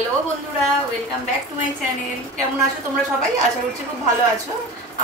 Hello বন্ধুরা, welcome back to my channel. কেমন আছো তোমরা সবাই? আশা করছি খুব ভালো আছো।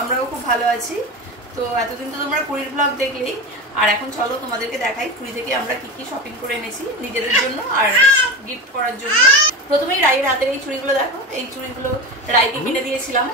আমরাও খুব ভালো আছি। তো এতদিন তো তোমরা পুরীর ব্লগ দেখলেই, আর এখন চলো তোমাদেরকে দেখাই পুরী থেকে আমরা কি কি শপিং করে এনেছি নিজেদের জন্য আর গিফট করার জন্য। প্রথমেই রাইয়ের হাতের এই চুড়িগুলো দেখো, এই চুড়িগুলো রাইকে কিনে দিয়েছিলাম।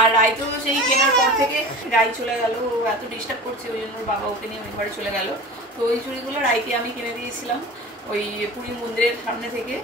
আর রাই তো সেই কেনার পর থেকে রাই চলে গেল, ও এত ডিস্টার্ব করছে, ওই জন্য ওর বাবা ওকে নিয়ে ওই ঘরে চলে গেল। তো ওই চুড়িগুলো রাইকে আমি কিনে দিয়েছিলাম ওই পুরী মন্দিরের সামনে থেকে।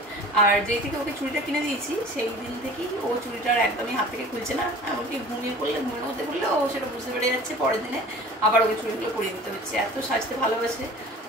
আর যেই থেকে ওকে চুড়িটা কিনে দিয়েছি সেই দিন থেকেই ও চুড়িটার একদমই হাত থেকে খুলছে না। এমনকি ঘুমিয়ে পড়লে, ঘুমের মধ্যে পড়লে ও সেটা বুঝতে পেরে যাচ্ছে, পরের দিনে আবার ওকে চুড়িগুলো পরিয়ে দিতে হচ্ছে। এত সাজতে ভালোবাসে,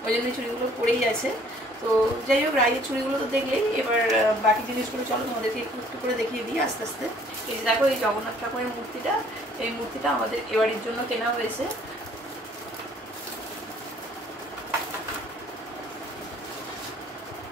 ওই জন্য চুড়িগুলো পরেই আছে। তো যাই হোক, রাইয়ের চুড়িগুলো তো দেখলেই, এবার বাকি জিনিসগুলো চলো তোমাদেরকে একটু একটু করে দেখিয়ে দিই আস্তে আস্তে। এই যে দেখো, এই জগন্নাথ ঠাকুরের মূর্তিটা, এই মূর্তিটা আমাদের এবারের জন্য কেনা হয়েছে।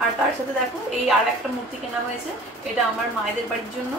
আর তার সাথে দেখো এই আর একটা মূর্তি কেনা হয়েছে, এটা আমার মায়েদের বাড়ির জন্য।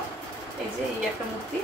এই যে এই একটা মূর্তি।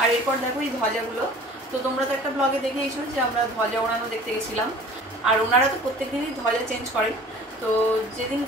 আর এরপর দেখো এই ধ্বজাগুলো। তো তোমরা তো একটা ব্লগে দেখেইছো যে আমরা ধ্বজা ওড়ানো দেখতে গেছিলাম। আর ওনারা তো প্রত্যেকদিনই ধ্বজা চেঞ্জ করেন। তো যেদিন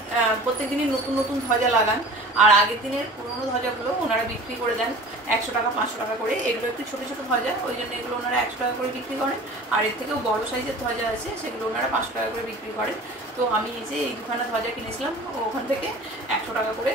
প্রত্যেকদিনই নতুন নতুন ধ্বজা লাগান, আর আগের দিনের পুরোনো ধ্বজাগুলো ওনারা বিক্রি করে দেন 100 টাকা 500 টাকা করে। এগুলো একটু ছোটো ছোটো ধ্বজা, ওই জন্য এগুলো ওনারা 100 টাকা করে বিক্রি করেন। আর এর থেকেও বড়ো সাইজের ধ্বজা আছে, সেগুলো ওনারা 500 টাকা করে বিক্রি করেন। তো আমি এই যে এই দুখানা ধ্বজা কিনেছিলাম, ওখান থেকে 100 টাকা করে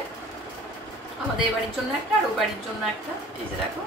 আমাদের এই বাড়ির জন্য একটা, আর ও বাড়ির জন্য একটা। এই যে দেখো,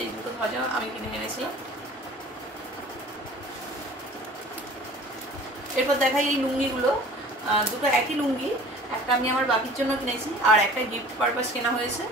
এই দুটো ধ্বজা আমি কিনে এনেছিলাম। এরপর দেখাই এই লুঙ্গিগুলো, দুটো একই লুঙ্গি। একটা আমি আমার বাপির জন্য কিনেছি, আর একটা গিফট পারপাস কেনা হয়েছে।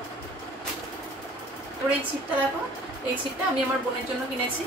এবার এই ছিটটা দেখো, এই ছিটটা আমি আমার বোনের জন্য কিনেছি।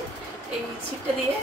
এই ছিটটা দিয়ে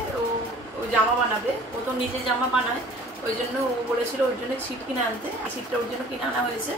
ও জামা বানাবে, ও তো নিজে জামা বানায়, ওই জন্য ও বলেছিল ওর জন্য ছিট কিনে আনতে। ছিটটা ওর জন্য কিনে আনা হয়েছে।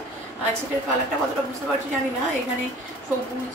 ছিটের কালারটা কতটা বুঝতে পারছি জানি না, এখানে সবুজ,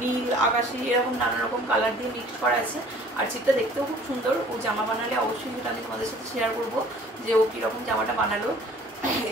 নীল, আকাশি এরকম নানা রকম কালার দিয়ে মিক্স করা আছে। আর ছিটটা দেখতেও খুব সুন্দর। ও জামা বানালে অবশ্যই সেটা আমি তোমাদের সাথে শেয়ার করবো যে ও কীরকম জামাটা বানালো।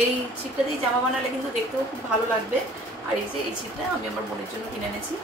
এই ছিটটা দিয়ে জামা বানালে কিন্তু দেখতেও খুব ভালো লাগবে। আর এই যে এই ছিটটা আমি আমার বোনের জন্য কিনে এনেছি।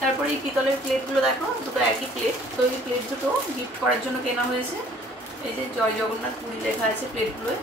তারপরে এই পিতলের প্লেটগুলো দেখো, দুটো একই প্লেট। তো এই প্লেট দুটো গিফট করার জন্য কেনা হয়েছে। এই যে জয় জগন্নাথ পুরী লেখা আছে প্লেটগুলোয়।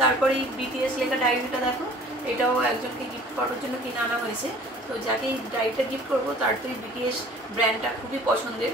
তারপরে এই বিটিএস লেখা ডায়েরিটা দেখো, এটাও একজনকে গিফট করার জন্য কিনে আনা হয়েছে। তো যাকে এই ডায়েরিটা গিফট করবো তার তো এই বিটিএস ব্র্যান্ডটা খুবই পছন্দের,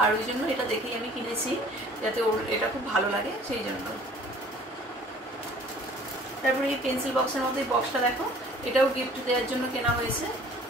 আর ওই জন্য এটা দেখেই আমি কিনেছি, যাতে ওর এটা খুব ভালো লাগে সেই জন্য। তারপরে এই পেন্সিল বক্সের মধ্যে এই বক্সটা দেখো, এটাও গিফট দেওয়ার জন্য কেনা হয়েছে।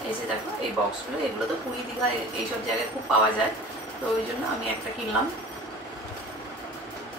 এই যে দেখো এই বক্সগুলো, এগুলো তো পুরী দীঘা এইসব জায়গায় খুব পাওয়া যায়, তো ওই জন্য আমি একটা কিনলাম।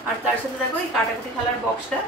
আর তার সাথে দেখো এই কাটাকুটি খেলার বক্সটা,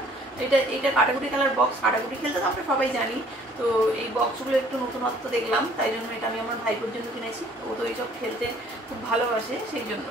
এটা কাটাকুটি খেলার বক্স। কাটাকুটি খেলতে তো আমরা সবাই জানি, তো এই বক্সগুলো একটু নতুনত্ব দেখলাম, তাই জন্য এটা আমি আমার ভাইপোর জন্য কিনেছি। ও তো এইসব খেলতে খুব ভালোবাসে সেই জন্য।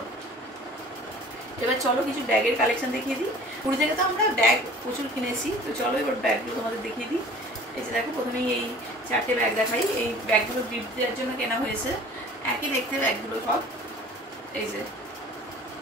এবার চলো কিছু ব্যাগের কালেকশন দেখিয়ে দিই। পুরী থেকে তো আমরা ব্যাগ প্রচুর কিনেছি, তো চলো এবার ব্যাগগুলো তোমাদের দেখিয়ে দিই। এই যে দেখো, প্রথমেই এই 4টে ব্যাগ দেখাই। এই ব্যাগগুলো গিফট দেওয়ার জন্য কেনা হয়েছে, একই দেখতে ব্যাগগুলো সব। এই যে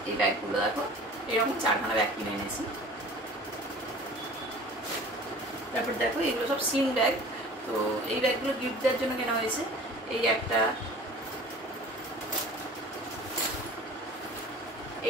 এই ব্যাগগুলো দেখো, এরকম 4খানা ব্যাগ কিনে এনেছি। তারপর দেখো এগুলো সব স্লিং ব্যাগ, তো এই ব্যাগগুলো গিফট দেওয়ার জন্য কেনা হয়েছে। এই একটা,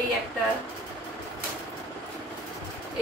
এই একটা,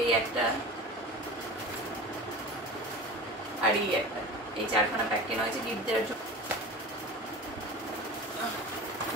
এই একটা, আর এই একটা। এই 4খানা ব্যাগ কেনা হয়েছে গিফট দেওয়ার জন্য।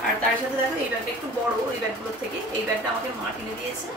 আর তার সাথে দেখো এই ব্যাগটা একটু বড় এই ব্যাগগুলোর থেকে। এই ব্যাগটা আমাকে মা কিনে দিয়েছে,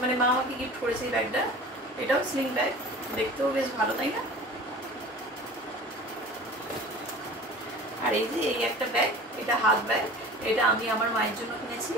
মানে মা আমাকে গিফট করেছে এই ব্যাগটা। এটাও স্লিং ব্যাগ, দেখতেও বেশ ভালো, তাই না? আর এই যে এই একটা ব্যাগ, এটা হাত ব্যাগ, এটা আমি আমার মায়ের জন্য কিনেছি।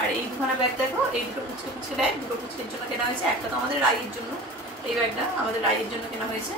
আর এই দুখানা ব্যাগ দেখো, এই দুটো পুচকে পুচকে ব্যাগ, দুটো পুচকের জন্য কেনা হয়েছে। একটা তো আমাদের রাইয়ের জন্য, এই ব্যাগটা আমাদের রাইয়ের জন্য কেনা হয়েছে।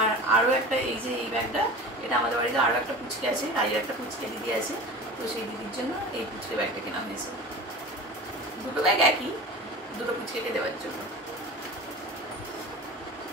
আর আরও একটা, এই যে এই ব্যাগটা, এটা আমাদের বাড়িতে আরও একটা পুচকে আছে, রাইয়ের একটা পুচকে দিদি আছে, তো সেই দিদির জন্য এই পুচকে ব্যাগটা কেনা হয়েছে। দুটো ব্যাগ একই, দুটো পুচকেকে দেওয়ার জন্য।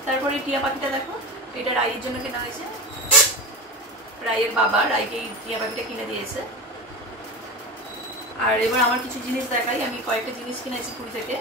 তারপরে টিয়া পাখিটা দেখো, এটা রাইয়ের জন্য কেনা হয়েছে। রাইয়ের বাবা রাইকে এই টিয়া পাখিটা কিনে দিয়েছে। আর এবার আমার কিছু জিনিস দেখাই। আমি কয়েকটা জিনিস কিনেছি পুরী থেকে।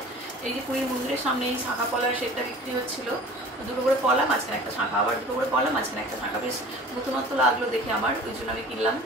এই যে পুরীর মন্দিরের সামনে এই শাঁখা পলার সেটটা বিক্রি হচ্ছিল, তো দুটো করে পলা, মাঝখানে একটা শাঁখা, আবার দুটো করে পলা, মাঝখানে একটা শাঁখা। বেশ নতুনত্ব লাগলো দেখে আমার, ওই জন্য আমি কিনলাম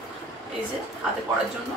এই যে হাতে পরার জন্য।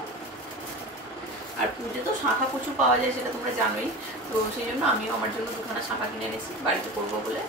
আর পুজো তো শাঁখা প্রচুর পাওয়া যায়, সেটা তোমরা জানোই। তো সেই জন্য আমিও আমার জন্য দুখানা শাঁখা কিনে এনেছি বাড়িতে করবো বলে।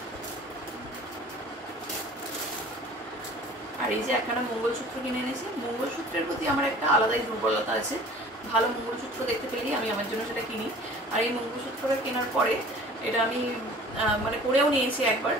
আর এই যে একখানা মঙ্গলসূত্র কিনে এনেছি। মঙ্গলসূত্রের প্রতি আমার একটা আলাদাই দুর্বলতা আছে। ভালো মঙ্গলসূত্র দেখতে পেলেই আমি আমার জন্য সেটা কিনি। আর এই মঙ্গলসূত্রটা কেনার পরে এটা আমি মানে পরেও নিয়েছি একবার,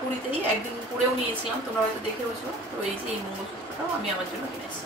পুরীতেই একদিন পরেও নিয়েছিলাম, তোমরা হয়তো দেখেওছো। তো এই যে এই মঙ্গলসূত্রটাও আমি আমার জন্য কিনেছি।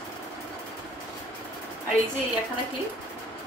আর এই যে এই একখানা ক্লিপ,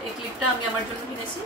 এই ক্লিপটা আমি আমার জন্য কিনেছি।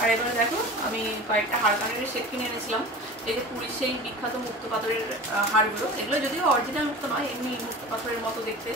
আর এবারে দেখো আমি কয়েকটা হাড় কানের সেট কিনে এনেছিলাম। এই যে পুরীর সেই বিখ্যাত মুক্ত পাথরের হাড়গুলো, এগুলো যদিও অরিজিনাল মুক্ত নয়, এমনি মুক্ত পাথরের মতো দেখতে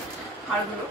হাড়গুলো।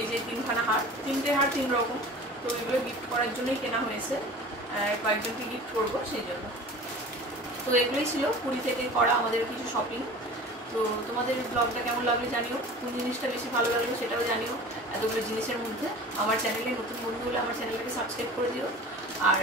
এই যে তিনখানা হাড়, তিনটে হাড় তিন রকম। তো এগুলো গিফট করার জন্যই কেনা হয়েছে, কয়েকজনকে গিফট করবো সেই জন্য। তো এগুলোই ছিল পুরী থেকে করা আমাদের কিছু শপিং। তো তোমাদের ব্লগটা কেমন লাগলো জানিও, কোন জিনিসটা বেশি ভালো লাগলো সেটাও জানিও। এতগুলো জিনিসের মধ্যে আমার চ্যানেলে নতুন বন্ধু হলে আমার চ্যানেলটাকে সাবস্ক্রাইব করে দিও। আর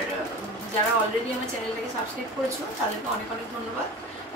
যারা অলরেডি আমার চ্যানেলটাকে সাবস্ক্রাইব করেছো তাদেরকে অনেক অনেক ধন্যবাদ।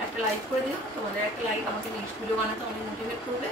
একটা লাইক করে দিও, তোমাদের একটা লাইক আমাকে নেক্সট ভিডিও বানাতে অনেক মোটিভেট করবে।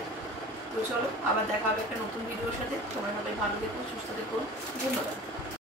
তো চলো আবার দেখা হবে একটা নতুন ভিডিওর সাথে। তোমরা সবাই ভালো থেকো, সুস্থ থেকো, ধন্যবাদ।